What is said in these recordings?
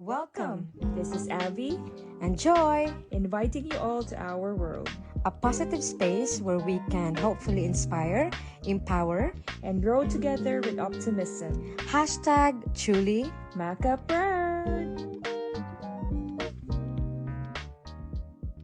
Welcome. This is Abby, and Joy, inviting you all to our world a positive space where we can hopefully inspire, empower, and grow together with optimism. hashtag truly. Maka Proud.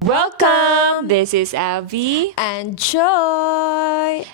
Welcome! This is Avi And Joy.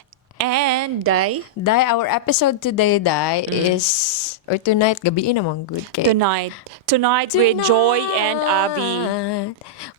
and Dai. Dai, our episode today, Dai, is, or tonight, gabi naman good kay. Tonight with Joy and Avi.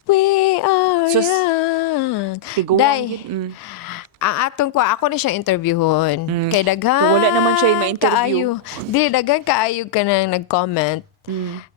We are Sus. young. Tiguan Dai, yun. ang atong ako na siyang interviewon. Kay daghan. Wala naman siya yung ma-interview. Daghan kaayog ka nang nag-comment.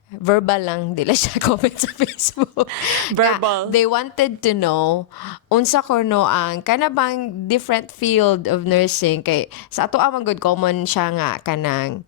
Verbal lang, dila siya comment sa Facebook. Verbal. They wanted to know, unsa ko no ang kanabang different field of nursing. Kay sa ato amang good common siya nga kanang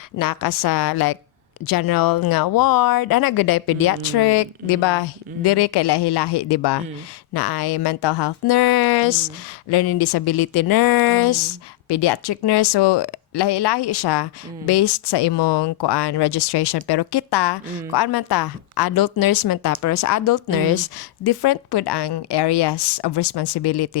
naka sa like general nga ward, ana good ay pediatric, di ba? Dire kay lahi-lahi, di ba? Na ay mental health nurse, learning disability nurse, pediatric nurse. So lahi-lahi siya based sa imong kuan registration, pero kita kuan man ta adult nurse man ta, pero sa adult nurse different pud ang areas of responsibility.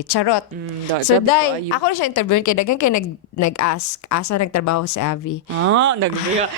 Charot. So grabe dai kaayo. ako na siya interviewin kay daghan kay nag-ask asa nagtrabaho si Avi.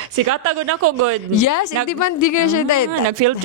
Si Kata good ako good. Yes, hindi man di ka siya dai. Nag-field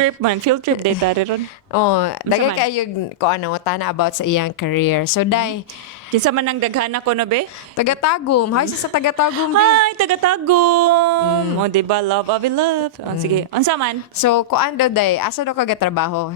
trip day tari ron. Oh, daghan man? kayo kuan ang utana about sa iyang career. So dai Kinsa man ang daghan ako no be? taga-tagum, hay sa taga-tagum bi. Hi, taga-Tagum. O, diba? Love, Avi, love. Sige. Unsa man? So kuan daw dai asa daw ka trabaho?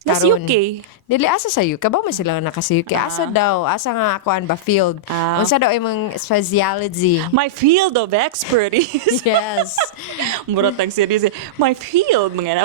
Nas Karon. UK. Dili asa sa UK ba man sila naka sa UK? Asa daw? Asa nga kuan ba field? Unsa daw imong specialty? My field of expertise. Yes. Murag tag series eh. My field mga na.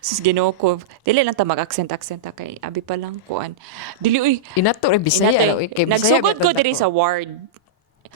Sus Ginoo ko. Dili lang ta mag-accent ta kay abi pa lang kuan. Dili uy. Inato ra Bisaya Inatay, raw kay Bisaya. nagsugod ko diri sa ward.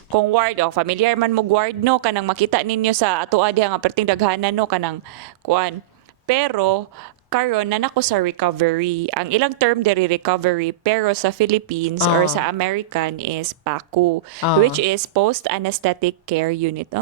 Kung ward familiar man mo ward no kanang makita ninyo sa ato adi ang aperting daghanan no kanang kuan. Pero karon na nako sa recovery. Ang ilang term diri recovery pero sa Philippines or sa American is PACU, which is post anesthetic care unit.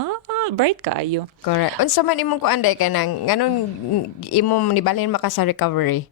Bright kaayo. Correct. Unsa man imong kuan dai kanang nganon imong nibalhin maka sa recovery?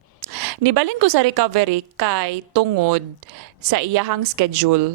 Nibalin ko sa recovery kay tungod sa iyahang schedule.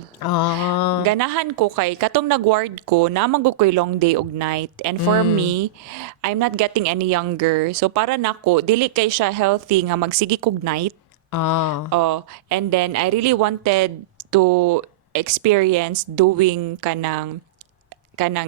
Ganahan ko kay katong nag-ward ko namang ko'y long day og night, and for me I'm not getting any younger, so para nako dili kay siya healthy nga magsigi kog night. And then I really wanted to experience doing kanang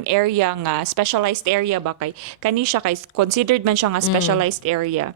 area nga specialized area ba kay kani siya kay considered man siya nga specialized area.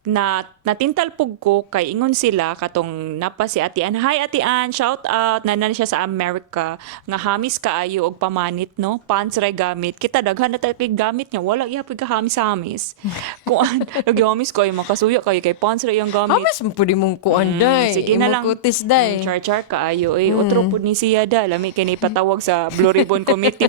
Natintal pug ko kay ingon sila katong napa si Ate Ann. Hi Ate Ann, shout out na siya sa America nga hamis kaayo og pamanit no. Pants ray gamit. Kita daghan na tayo kay gamit nga wala iya pud ka hamis. Kuan naghamis ko ay makasuya kayo kay pants ray ang gamit. Hamas mo pudi mong kuan dai. Sige na lang. Kutis dai. Char kaayo. Otro pud ni siya da. Lami kay ni patawag sa Blue Ribbon Committee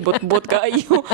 bot kaayo.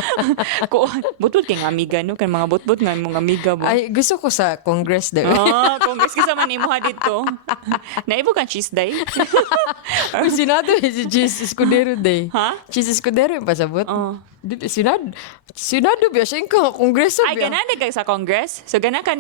Kuan butbot kay nga amiga no kan mga botbot nga mga amiga mo. Ay gusto ko sa Congress dai. Congress kisa man imo ha dito. Naibo kan cheese day. Ang sinado si Cheese Escudero day. Ha? Cheese Escudero yung pasabot. Sinado biya siya ka Kongreso Ay biya. ganan kay sa Congress. So ganan ka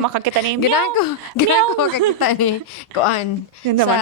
makakita ni Ganahan ko makakita ni kuan Ganda sa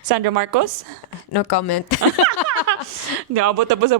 Sandra Marcos. no comment. Gaabot tapos sa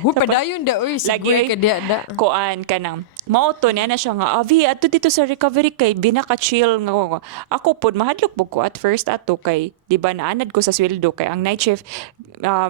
Hu padayon da oy siguro ka diya da. Kuan kanang mauto niya na siya nga avi ato dito sa recovery kay binaka-chill nga ako pod mahadlok pud ko at first ato kay di ba naanad ko sa sweldo kay ang night shift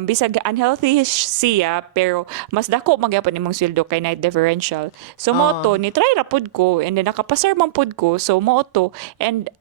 bisag unhealthy siya pero mas dako magyapon imong sweldo kay night differential. So mauto ni try ra pud ko and then nakapasar man pud ko, so mauto and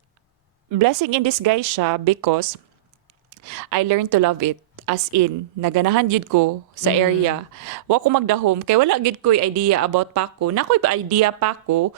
blessing in disguise siya because I learned to love it. As in, naganahan jud ko sa area. Wa ko magdahom kay wala gid ko'y idea about PACU. Nako'y idea PACU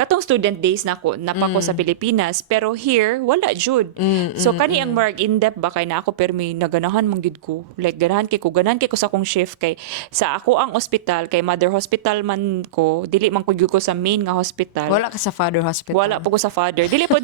katong student days napa ko sa Pilipinas, pero here wala jud. So kani ang mark in depth ba kay na ako permi naganahan man gid ko. Like ganahan kay ko sa akong shift kay sa ako ang ospital kay Mother Hospital man ko, dili man ko gyud ko sa main nga hospital. Wala ka sa Father Hospital. Wala po ko sa father. Dili po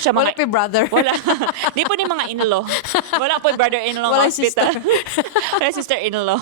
siya mga Wala pa brother. Wala. Di po ni mga in-law. Wala po brother-in-law Wala nga hospital. Wala sister-in-law.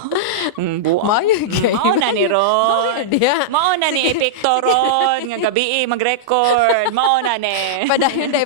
Mayo gay. Mao na ni Ron. Mayo diya. Mao na ni Epicto Ron. Nga gabi mag-record. Mao na ni.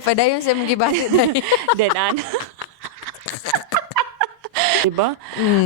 Padayon sa mga gibati dai. Denan. Diba?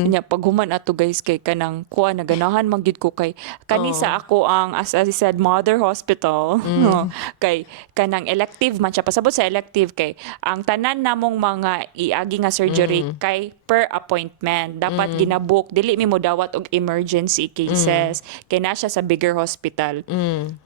Nya pag human ato guys kay kanang kuha naganahan manggid ko kay kanisa ako ang as I said Mother Hospital. No? Kay kanang elective man siya pasabot sa elective kay ang tanan namong mga iagi nga surgery kay per appointment dapat ginabook dili mi mo dawat og emergency cases kay na siya sa bigger hospital.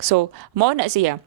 So mao na siya.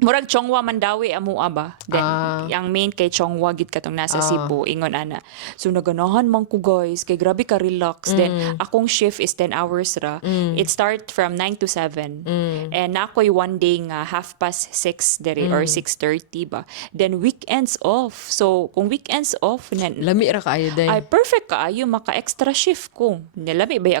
Murag Chongwa Mandawi amua ba? Then, ang main kay Chongwa gid katong nasa Cebu, ingon ana. So naganahan man ko guys, kay grabe ka relax. Then akong shift is 10 hours ra. It start from 9 to 7. And nakoy one day nga 6:30 dere or 6:30 ba. Then weekends off. So kung weekends off, Lami ra kaayo dai. ay perfect kaayo maka extra shift ko. Nalami ba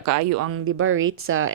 kaayo ang di ba rate sa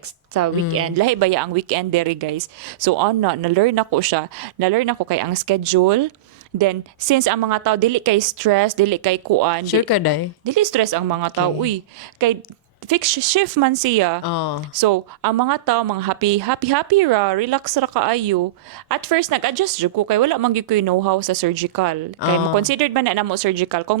weekend. Lahi baya ang weekend dere guys. So na-learn ako siya. Na-learn ako kay ang schedule. Then since ang mga tao dili kay stress, dili kay kuan. Sure ka dai. Dili stress ang mga tao. Uy, kay fixed shift man siya. So, ang mga tao, mga happy ra, relax ra kaayo. At first, nag-adjust jud ko kay wala man gyud ko know-how sa surgical. Kay mo considered man na mo surgical. Kung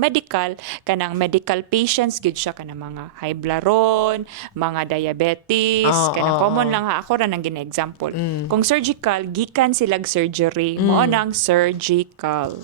medical, kanang medical patients gid siya kanang mga high blood, mga diabetes, kanang common lang ha ako ra nang gina-example. Kung surgical, gikan silag surgery. Mao nang surgical.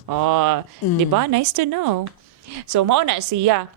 Di ba? Nice to know. So, mao na siya.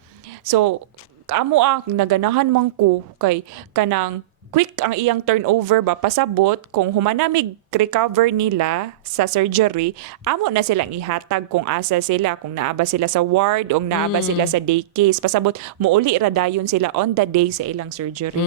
So, amo naganahan man ko kay kanang quick ang iyang turnover ba pasabot kung humanamig recover nila sa surgery amo na silang ihatag kung asa sila kung naaba sila sa ward o naaba sila sa day case pasabot muuli ra dayon sila on the day sa ilang surgery.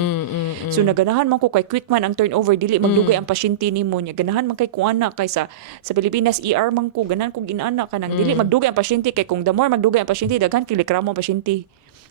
So naganahan man ko kay quick man ang turnover dili magdugay ang pasyente nimo nya ganahan man kay kuana kay sa Pilipinas ER man ko ganahan ko ginana kanang dili magdugay ang pasyente kay kung the more magdugay ang pasyente daghan kay likramo ang pasyente.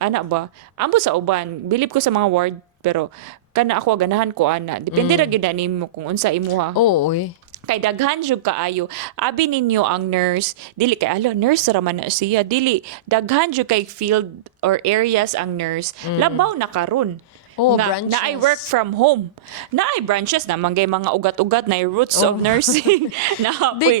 Ana ba? Amo sa uban, bilib ko sa mga ward, pero kana ako ganahan ko ana. Depende ra gyud nimo kung unsa imuha. Oo, oy. Kay daghan jud kaayo. Abi ninyo ang nurse, dili kay nurse ra man na siya, dili daghan jud kay field or areas ang nurse. Labaw na karon. Branches. Na I work from home. Na I branches na manggay mga ugat-ugat na roots of nursing. Na Di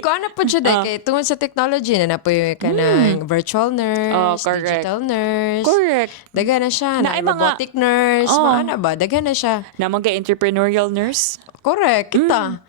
ko na po siya dahil kay tungod sa technology na napoy ka ng virtual nurse, correct. digital nurse. Correct. Daga na siya. Na Na ay mga- robotic nurse. Mga ano ba? Daga na siya. na manggay entrepreneurial nurse. Correct. Kita.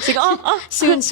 Sige, Soon.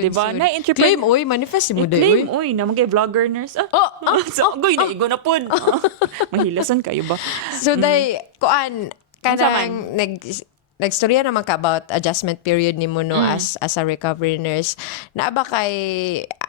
diba? soon. Na entrepreneur. Claim, uy. Manifest mo dahil, Claim, uy. na mga vlogger nurse. So, goy na, igo na po. Mahilasan kayo ba? So, dahil, kuan, kanang, nagstorya naman ka about adjustment period ni mo no as a recovery nurse. Naaba kay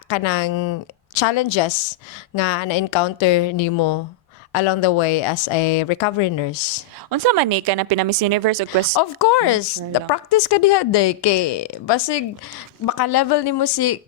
kanang challenges nga na-encounter ni mo along the way as a recovery nurse? Unsa man ni ka na pinamiss Universe o quest? Of course, the practice ka diha day kay basig baka level ni mo si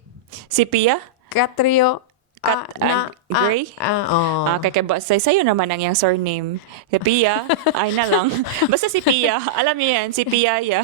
Si Pia? Katrio Gray? Kay sayo naman ang yung surname. Si Pia, ay na lang. Basta si Pia, alam niyo yan, si Pia, ya.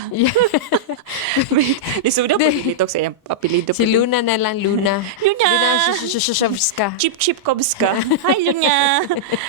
Lisuda po dito sa iyang apelido. Si Luna na lang, Luna. Luna! Shushavska. Chip Cobs ka. Hi, Luna!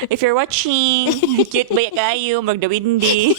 If you're watching, cute ba kayo? Magdawindi.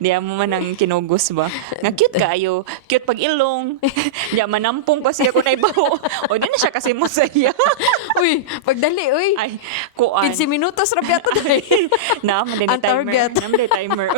Di mo man ang kinugos ba? Nga cute kayo. Cute pag ilong. Di manampong pa siya kung naibaho. O di na siya kasi mo sa iya. Uy, pagdali, uy. Ay, kuan. 15 minutos rabiato dahil. Ang target. timer.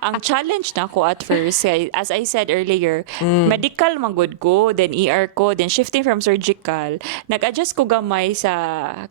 Ang challenge na ko at first, as I said earlier, medical man good ko, then ER ko, then shifting from surgical. Nag-adjust ko gamay sa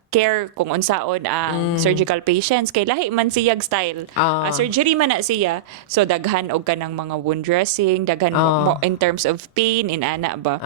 care kung unsaon ang surgical patients. Kay lahi man siyag style. Surgery man na siya. So daghan og kanang mga wound dressing, daghan mo in terms of pain inana ba.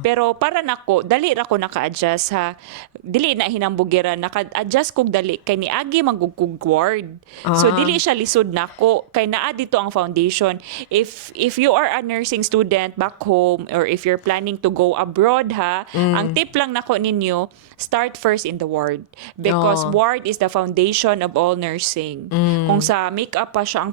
Pero para nako dali ra ko naka-adjust ha. Dili na hinambugiran naka-adjust kog dali kay niagi magugkog ward. So dili siya lisod nako kay naa dito ang foundation. If you are a nursing student back home or if you're planning to go abroad ha, ang tip lang nako ninyo, start first in the ward because ward is the foundation of all nursing. Kung sa makeup pa siya ang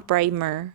primer,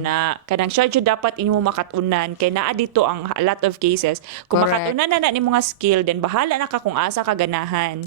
na kanang siya jud dapat inyo makatunan kay naa dito ang a lot of cases. Kung Correct. makatunan na ni mga skill then bahala na ka kung asa ka ganahan.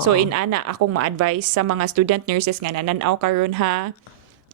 So in ana akong ma-advise sa mga student nurses nga nananaw karon ha.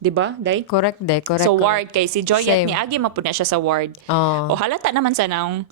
'Di ba? Day? Correct, day. Correct. So correct. ward kay si Joyet Same. ni agi mapud na siya sa ward. Oh. O halata naman sa naong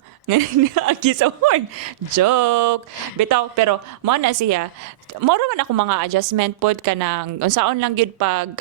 agi sa ward. Joke. Bitaw pero mo na siya. Moro man ako mga adjustment pod kanang unsaon lang gyud pag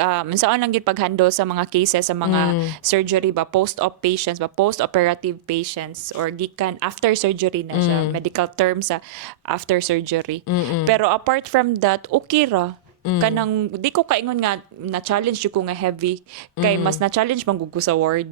handle sa mga cases sa mga surgery ba post-op patients ba post-operative patients or gikan after surgery na siya medical term sa after surgery. Pero apart from that okay ra. Kanang di ko kaingon nga na challenge ko nga heavy kay mas na challenge man gud ko sa ward.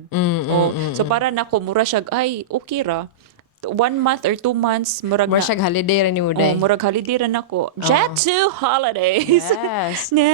So para nako mura siya ay okay ra. 1 month or 2 months murag More siya holiday rin ni mo, day. murag holiday ran ako. Jet to holidays. Yes. na.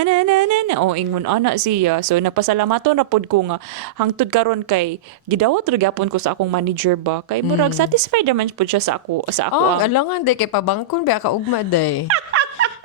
Ingon ana siya. So napasalamaton na pod ko nga hangtod karon kay gidawat ra gyapon ko sa akong manager ba kay murag satisfied naman pod siya sa ako Oh, ang alangan, day. Kay pabangkon, ba ka ugma, day.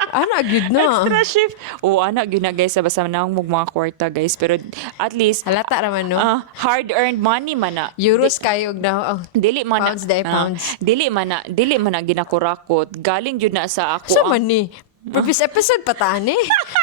Ana, good na. extra shift. O anak gyud na guys sa basta nang mga kwarta guys pero at least Halata raman, no? hard earned money man na. Euros kayo na. Oh. Dili man Pounds, day, pounds. Dili man na ginakurakot. Galing jud na sa ako So man ni. Previous episode pa tani.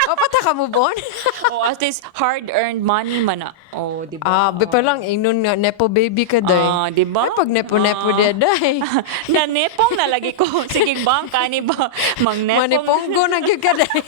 O pata ka mo bon. o at least hard earned money man na. O di ba? Ba pa lang ingnon nga nepo baby ka, day. Di ba? Ay, pag nepo dia, day. Nanepong na lagi ko. Sige bang kani ba? Mangnepong. Maniponggo na gyud ka, day.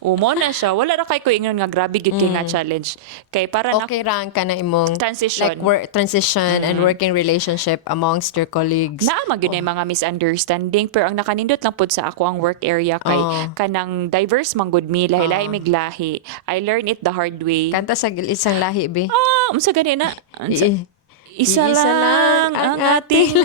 Umo na siya. Wala ra kay ko ingon nga grabe gid kay nga challenge. Kay para na Okay rang ka na imong Transition. like transition and working relationship amongst your colleagues. naa magyud na yung mga misunderstanding pero ang nakanindot lang pud sa ako ang work area kay kanang diverse man gud mi lahi-lahi miglahi. I learned it the hard way. Kanta sa isang lahi, be. Unsa gani na? I- Isa lang ang ating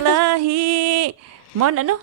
lahi. Mon ano?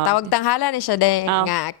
Tawag tanghala ni siya, day. Nga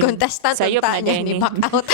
contestant Sayop unta na niya din ni eh. back out.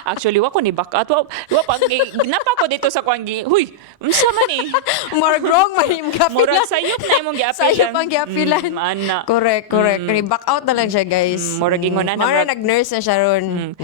Actually, wa ko ni back out. Wa pa napa ko dito sa kwangi. Huy, unsa man eh. More wrong man yung Murag gapilan. sayop na imong giapilan. Sayop ang giapilan. Ana. Correct. Ni back out na lang siya, guys. Murag ingon na Mara nag-nurse na siya ron.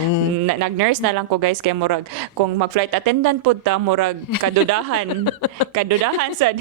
Nag-nurse na lang ko guys kay murag kung mag-flight attendant pud ta murag kadudahan sa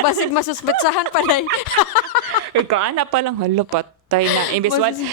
Basig masuspetsahan pa day. ika ana pa lang halo patay na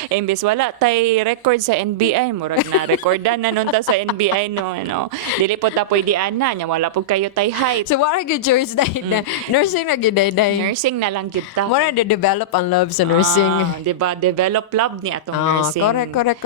imbes wala tay record sa NBI murag na recordan na nun ta sa NBI no ano dili po ta pwede ana nya wala pud kayo tay height. So what are good yours day na nursing na gid day. Nursing na lang kita. Mara de develop ang love sa nursing. Di ba? Develop love ni atong nursing. Correct.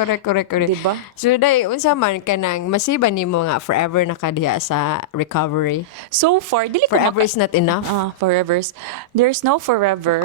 Diba? So day unsa man kanang masiba nimo nga forever nakadiha sa recovery. So far, dili ko Forever is not enough. forevers. There's no forever.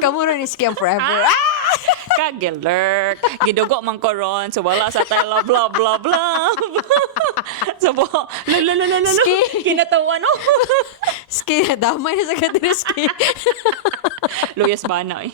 Kamu ron is kiyang forever. Kagelurk. Gidugo man ko ron. So wala sa tayo blah blah blah. So bo, Ski. kinatawa no. Ski, damay na sa kadiri ski. Luyas ba na eh.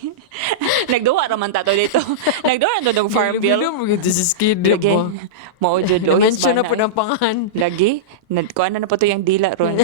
Nagduwa raman tato dito. Nagduwa na dog farm bill. Bilo mo gito sa ski, Lagi. diba? Mao jud luyas Dimension ba na po ng pangan. Lagi? Kuan na po to yung dila ron.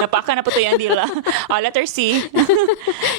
Napaka na po to yung dila. Letter C.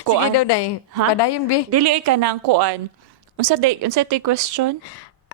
Sige daw, day. Ha? Padayon, be. Dili ka nang kuan. Unsa tay question?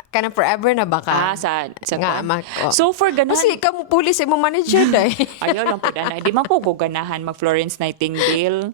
Kanang forever na ba ka? Sa Nga, kuan. oh. So for ganahan. Kasi ikaw mo pulis mo manager, day. Ayaw lang po na. Di man ko ganahan mag Florence Nightingale.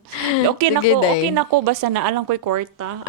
Okay na Sige, ko, day. okay na ko basta na alam ko'y kwarta.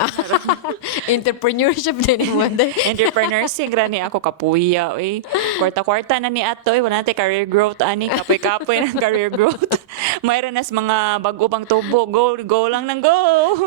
Entrepreneurship din mo, day. Entrepreneurship rani ako kapuya oy. Kwarta-kwarta na ni ato oy wala tay career growth ani kapoy-kapoy ng career growth. Mayroon nas mga bago pang tubo go lang nang go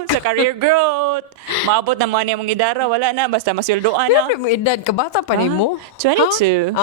sa career growth. Maabot na mo ani mong idara wala na basta masweldoan na. Pero mo edad, kabata pa ni mo. 22.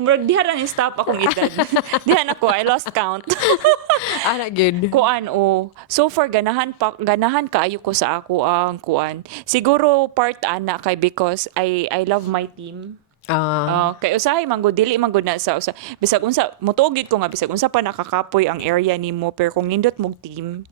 Murag diha ra ni stop akong edad. Diha na ko I lost count. Ana, good. Kuan so far ganahan kaayo ko sa ako ang kuan siguro part ana kay because I love my team Kay usahay manggod dili manggod na sa usa bisag unsa motugid ko nga bisag unsa pa nakakapoy ang area nimo pero kung nindot mog team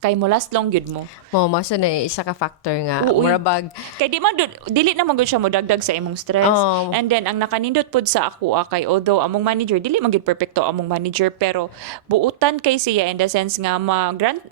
kay mo last long gyud mo. Masa na isa ka factor nga. Uy. Murabag, Kay di man dili na magud siya mo dagdag sa imong stress. Oh. And then ang nakanindot pod sa ako kay although among manager dili man gyud perpekto among manager pero buutan kay siya in the sense nga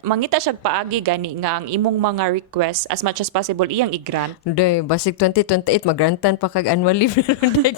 mangita siya paagi gani nga ang imong mga request as much as possible iyang i-grant. day, basig 2028, magrantan pa kag annual leave na ron, day.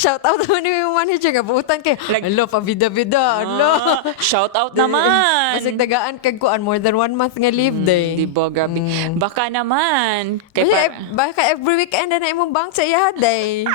Shout out naman ni yung manager nga, buutan kay, alo, pabida-bida, alo. Shout out naman. Basig dagaan kag kuan, more than 1 month nga leave, day. Di ba, grabe. Baka naman. Kay Baka every weekend na imong bank sa iya, day.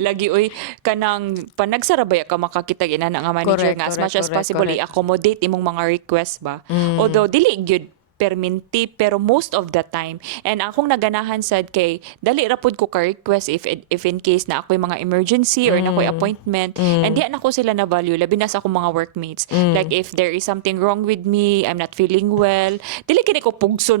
lagi oy kanang panagsarabaya ka makakita ina nga manager Correct, nga as much as correct, possible correct. i-accommodate imong mga request ba. Although dili gyud perminti pero most of the time and akong naganahan sad kay dali ra pud ko ka request if in case na ako'y mga emergency or na ako'y appointment and di na ko sila na value labi na sa akong mga workmates like if there is something wrong with me, I'm not feeling well, dili kini ko pugson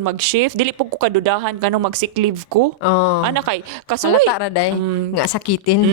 mag-shift, dili pug ko kadudahan kanang mag-sick leave ko. Ana kay kasuway Halata ra, day. Nga sakitin.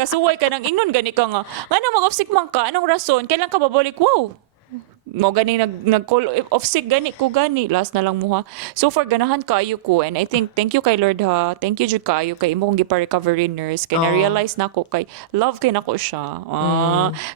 kasuway ka nang ingnon gani ka nga ngano mag-off sick man ka anong rason kailan ka babalik mo gani nag-call off sick gani ko gani last na lang mo ha so far ganahan kaayo ko and I think thank you kay Lord ha thank you jud kaayo kay imo kong gipa-recovery nurse kay na-realize nako kay love kay nako siya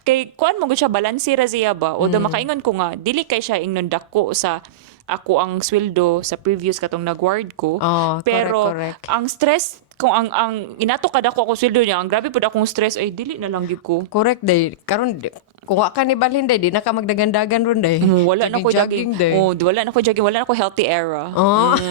kay kuan mo gud siya balanse ra siya ba o makaingon ko nga dili kay siya ingnon dako sa ako ang sweldo sa previous katong nag-ward ko pero correct. ang stress kung ang inato kada ko sweldo niya ang grabe pud akong stress ay dili na lang gyud ko. Correct, day. Karon kung wa ka ni balhin, day, di na ka magdagandagan ron, day. Wala na ko jogging. day. Wala na ko jogging, wala na ko healthy era.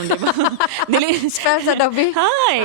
Diba? Dili Spell sa dabi. Hi.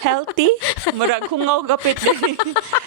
Healthy? Murag hungaw gapit diri.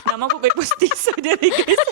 Naman ko kay pustiso diri guys.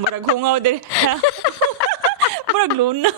Murag hungaw diri. Murag luna.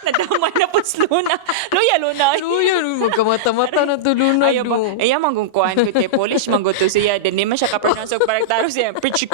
Nadamay na po luna. Luna. Luya, magkamata-mata na to, Luna. Ayaw ba? Ayaw manggong kuhan ko te Polish manggo to siya. Then di man siya ka-pronounce og parang taro siya. Chip-chip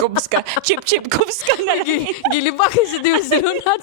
kubs ka na lang. Gilibak si Dios si Luna.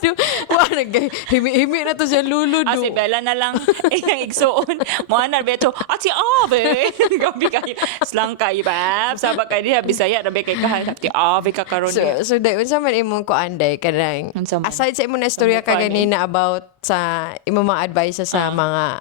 Wala, himi-himi na to siya, Lulu. Si Bella na lang iyang igsuon. Moana beto, Ati Ave. Gabi kayo. Slang kayo ba? Sabak kayo diha Bisaya rabi kay ka. Ati Ave ka karon. So day, unsa man imong kuan, day, kanang, Unsa man? aside sa imong na istorya ka Ano, ganina about sa imong mga advice sa mga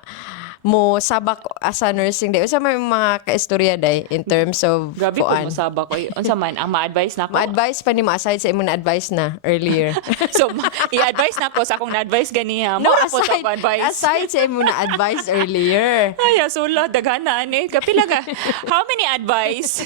mo sabak as a nursing, day, unsa man imong mga kaistorya, day, in terms of Grabe ko kuan. masaba ko. Unsa man ang ma-advise na ako? Ma-advise pa nimo aside sa imong na-advise na earlier. So, i-advise na ko sa akong na-advise ganiya. No, Mura po sa akong advice. aside sa imong na-advise earlier. Ay, asula, daghanan eh. Kapila ka. How many advice?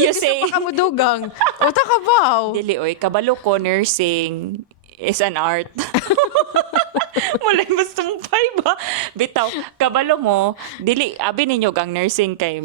You say, Pa ka mo dugang. Uta ka ba? dili oy, kabalo ko nursing is an art. Mulay mas tumpay ba? Bitaw, kabalo mo, dili, abi ninyo gang nursing kay,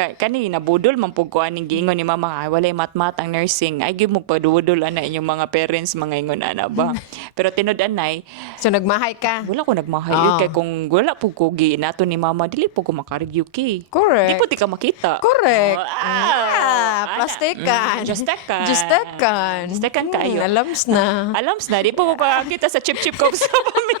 kani nabudol man pug ko aning giingon ni mama, ay walay matmat ang nursing. Ay, gyud mo padudol ana inyong mga parents, mga ingon ana ba? Pero tinud-anay, So nagmahay ka. wala ko nagmahay. Kay kung wala po ko nato ni mama, dili po ko makareview kay. Correct. Di po ti ka makita. Correct. Ana. Plastikan. Just tekan. Just tekan. Just tekan kayo. Alams na. Alams na, di po ko kakita sa chip-chip ko sa pamilya.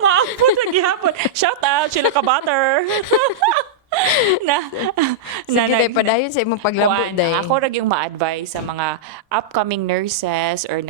Maapot lagi hapon. Shout out, sila ka butter. Sige, day, padayon sa imong paglambot, day. Ako rag yung ma-advise sa mga upcoming nurses or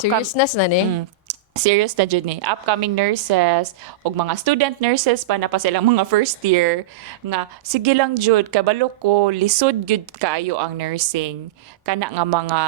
Seriousness na ni. serious na dyan upcoming nurses o mga student nurses pa na pa silang mga first year nga sige lang jud kabalo ko lisod jud kaayo ang nursing kana nga mga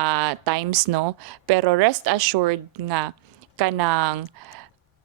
times no pero rest assured nga kanang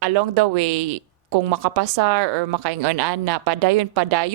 along the way kung makapasar or makaingon-an na padayon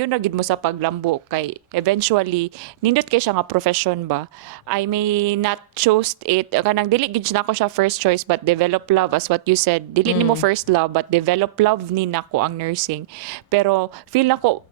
na gid mo sa paglambo kay eventually nindot kay siya nga profession ba I may not choose it kanang dili gid na ko siya first choice but develop love as what you said dili nimo first love but develop love ni nako ang nursing pero feel nako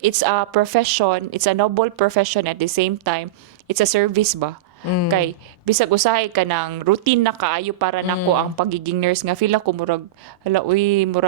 it's a profession it's a noble profession at the same time it's a service ba kay bisag usahay ka ng routine na kaayo para nako ang pagiging nurse nga feel ako murag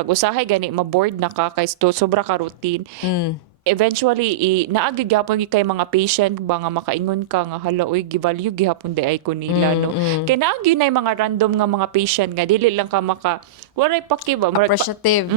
usahay gani ma-bored na ka kay sobra ka routine eventually naagid gyapon kay mga patient ba nga makaingon ka nga hala oy givalue gihapon di ay ko nila no. Kay naagi na mga random nga mga patient nga dili lang ka maka walay pakiba Appreciative.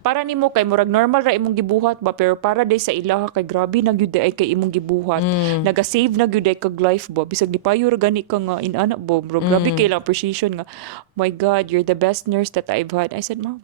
para nimo kay murag normal ra imong gibuhat ba pero para day sa ilaha kay grabe na gyud ay kay imong gibuhat. Naga-save na gyud ay kag life ba bisag di payo ra gani ka nga inana bo bro grabe kay lang appreciation nga my god you're the best nurse that I've had. I said ma'am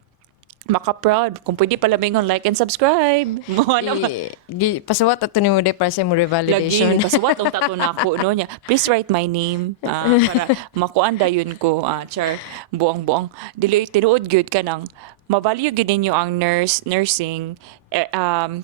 maka-proud. Kung pwede pala mingon, like and subscribe. Mo ano ba? Pasawat ato ni mo day para sa mo revalidation. Lagi, pasawat ang tato na ako, no niya. Please write my name. Para makuan dayon ko. Char, buang-buang. Dili, tinuod gyud ka nang mabalyo gyud ninyo ang nursing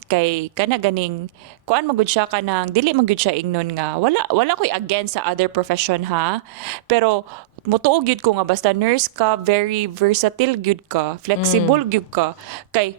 kay kana ganing kuan magud siya kanang dili magud siya ingnon nga wala koy against sa other profession ha pero motuog gyud ko nga basta nurse ka very versatile gyud ka flexible gyud ka kay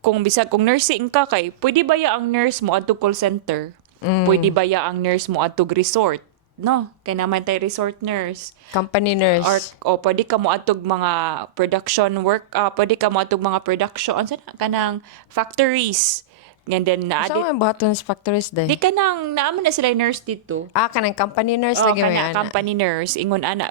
kung bisag kung nursing ka kay pwede ba ya ang nurse mo adto call center pwede ba ya ang nurse mo adto resort no kay naman tay resort nurse Company nurse. or pwede ka mo atog mga production work pwede ka mo atog mga production ano na kanang factories and then na So, may buhaton sa factories day. di kanang naaman na sila nurse dito Kanang company nurse lagi may kana ana. company nurse ingon ana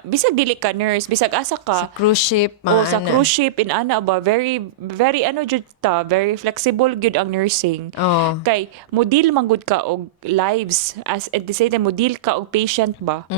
bisag dili ka nurse bisag asa Sa ka cruise ship, sa cruise ship in ana ba very very ano jud ta very flexible gyud ang nursing Oh. kay mo deal man gud ka og lives as at the same time mo deal ka og patient ba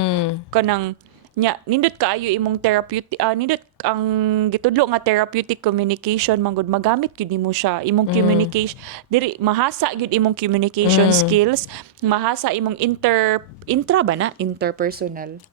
kanang nya nindot kaayo imong therapeutic nindot ang gitudlo nga therapeutic communication man gud magamit gyud nimo siya imong communication diri mahasa gyud imong communication skills mahasa imong intra ba na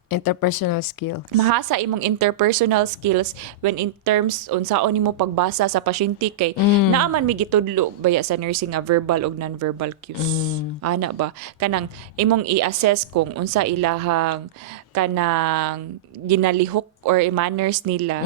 interpersonal skills. mahasa imong interpersonal skills when in terms unsaon nimo pagbasa sa pasyente kay naaman mi gitudlo baya sa nursing nga verbal ug non-verbal cues ana ba kanang imong i-assess kung unsa ilahang kanang ginalihok or manners nila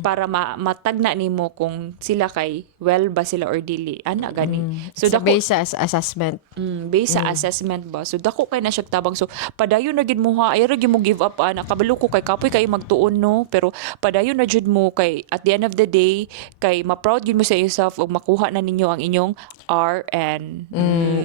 para matagna nimo kung sila kay well ba sila or dili ana gani So, based sa assessment. based sa assessment ba so dako kay na siya tabang so padayon na gid mo ha ay ra gyud mo give up ana kabalo ko kay kapoy kay magtuon no pero padayon na jud mo kay at the end of the day kay ma-proud gyud mo sa yourself ug makuha na ninyo ang inyong RN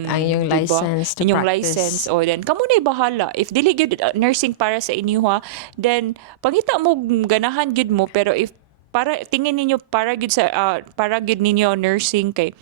Ang inyong license to inyong practice. license o then kamo na bahala if dili gyud nursing para sa inyo ha then pangita mo ganahan gyud mo pero if para tingin ninyo para gyud sa para gyud ninyo nursing kay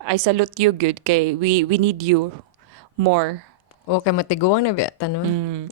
I salute you good kay we need you more. Okay, matiguang na biya tanong.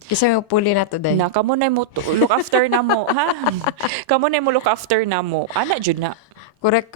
Kasi may puli na to day. Na kamo na mo look after na mo ha. Kamo na mo look after na mo. Ana jud na. Correct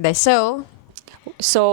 day. So,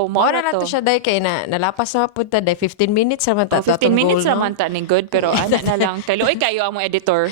mo Mora na to siya day kay nalapas na punta day 15 minutes naman ta 15 minutes goal, no? naman ta ning good pero ana na lang kay luoy kayo ang mo editor.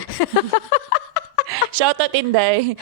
Shout out Inday.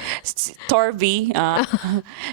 Torvi.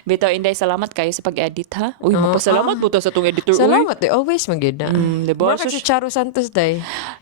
Bitaw Inday, salamat kayo sa pag-edit ha. Uy, magpasalamat po sa tong editor. Salamat day. Always magid na. Diba? Mura ka si Charo Santos day.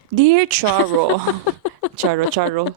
Dear Charo. Charong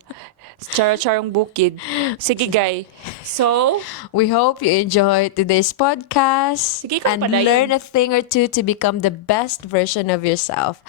bukid. Sige, guy. So, We hope you enjoyed today's podcast Sige, ikaw and pala yun. learn a thing or two to become the best version of yourself.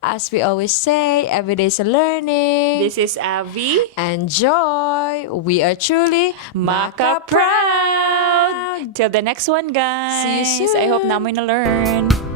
As we always say, every day is a learning. this is Avi. and joy. We are truly Maka Proud! Till the next one, guys. See you soon. I hope namin na learn.